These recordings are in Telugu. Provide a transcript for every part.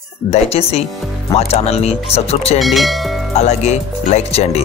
దయచేసి మా ఛానల్ని సబ్స్క్రైబ్ చేయండి, అలాగే లైక్ చేయండి.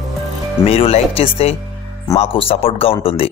మీరు లైక్ చేస్తే మాకు సపోర్ట్గా ఉంటుంది.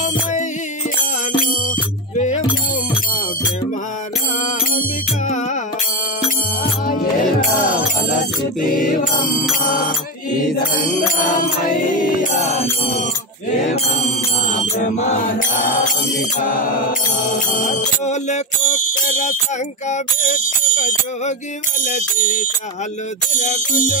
సంక బెట్టుక జోగి వల దేశాలు తిరగుజో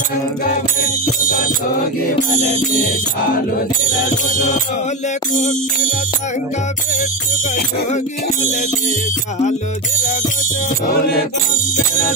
సంక బెట్టుక జోగి వల దేశాలు తిరగుజో సంక బెట్టుక జోగి వల దేశాలు తిరగుజో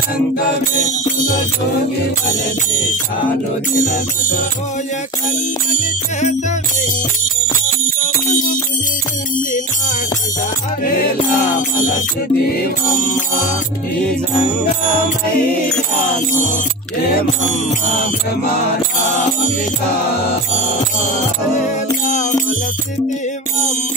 సంక బెట్టుక జోగి వల దేశాలు తిరగుజో ఓయ కల్లని చేత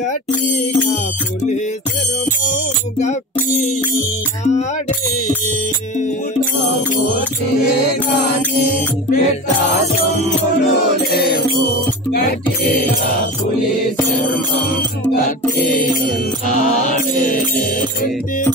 గట్టిగా పులిసెరు గప్పియున్నాడే పెట్టా సొమ్ములు లేవు గట్టిగా పులిసెరు గప్పియున్నాడే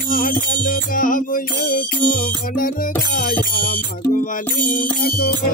మాటలు కాబోయుతో వనరుగాయ మగువలిందకు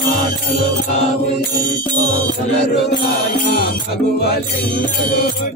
మాటలు కాబోయుతో వనరుగాయ మగువలిందకు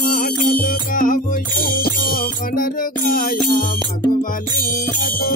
మాటలు కాబోయుతో వనరుగాయ మగువలిందకు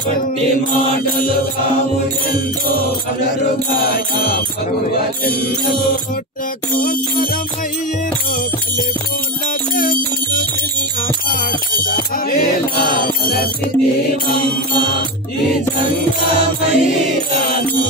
మాటలు కాబోయుతో వనరుగాయ మగువలిందకు కోసరమయ్యో కలిపోల ఈ సంగమయ్యాను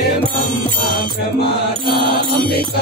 ఏమమ్మ ప్రమాదాంబిక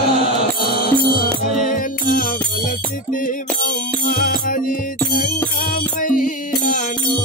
వలసితి ఈ సంగమయ్యాను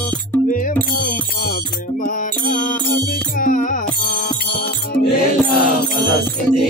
ఏమమ్మ ప్రమాదాంబిక వలసితి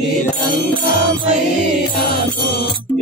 ఈ సంగమయ్యాను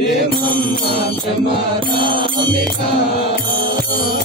ఏమమ్మ ప్రమాదాంబిక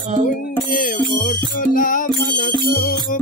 పుణ్య మూర్తుల మనసు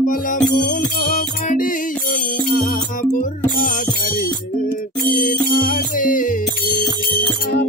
బలములో పడియున్న బుర్ర ధరించినాడే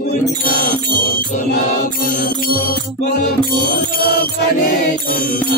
పుణ్య మూర్తుల మనసు బలములో పడియున్న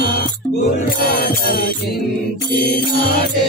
బుర్ర ధరించినాడే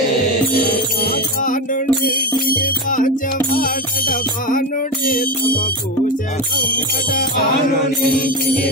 భానుడి భాజవాడ భానుడే తమ భూషణం భానుడి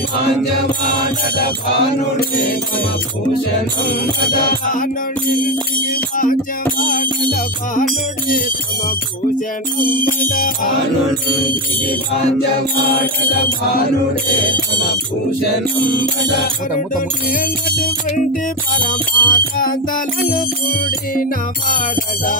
భాజవాడ భానుడే తమ భూషణం భానుడి భాజవాడ భానుడే తమ భూషణం భానుడి భాజవాడ భానుడే తమ భూషణం నటువంటి పరమాకాంతలను కూడిన వాడడా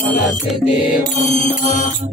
వలసి దేవమ్మ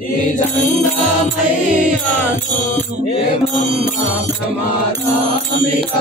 ఈ జంగమయ్యాను ఏమమ్మ ప్రమాదాంబిక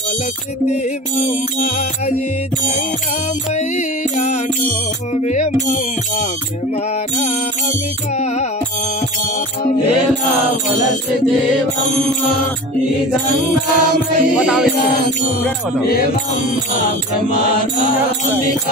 వలసి దేవమ్మ ఈ జంగమయ్యాను ఏమమ్మ ప్రమాదాంబిక వలసి దేవమ్మ ఈ జంగమయ్యాను ఏమమ్మ ప్రమాదాంబిక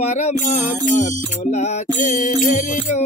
పరమాత్మల చేరియో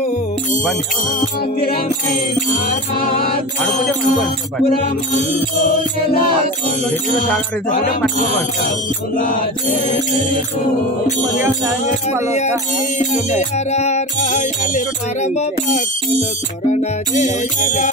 పరమ భక్తులు స్మరణ చేయగా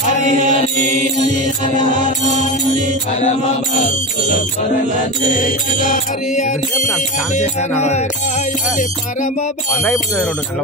పరమ భక్తులు స్మరణ చేయగా హరి హరి హరి హర నారాయణ పరమ కరుణతో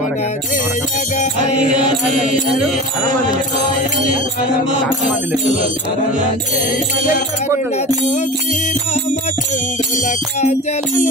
శ్రీరామచంద్రుల కాజలను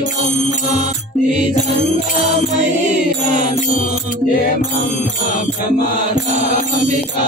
వలసిదివమ్మాయి సంగమయ్యాను వేమమ్మ భ్రమరామికా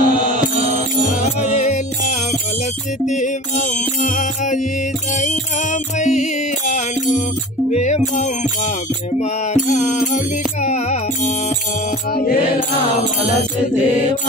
వలసిదివమ్మాయి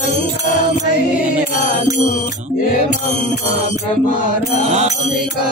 సంగమయ్యాను వేమమ్మ భ్రమరామికా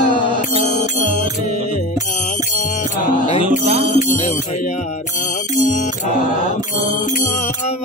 జయ రామ రామ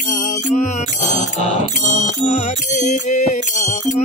రామ హరే రామ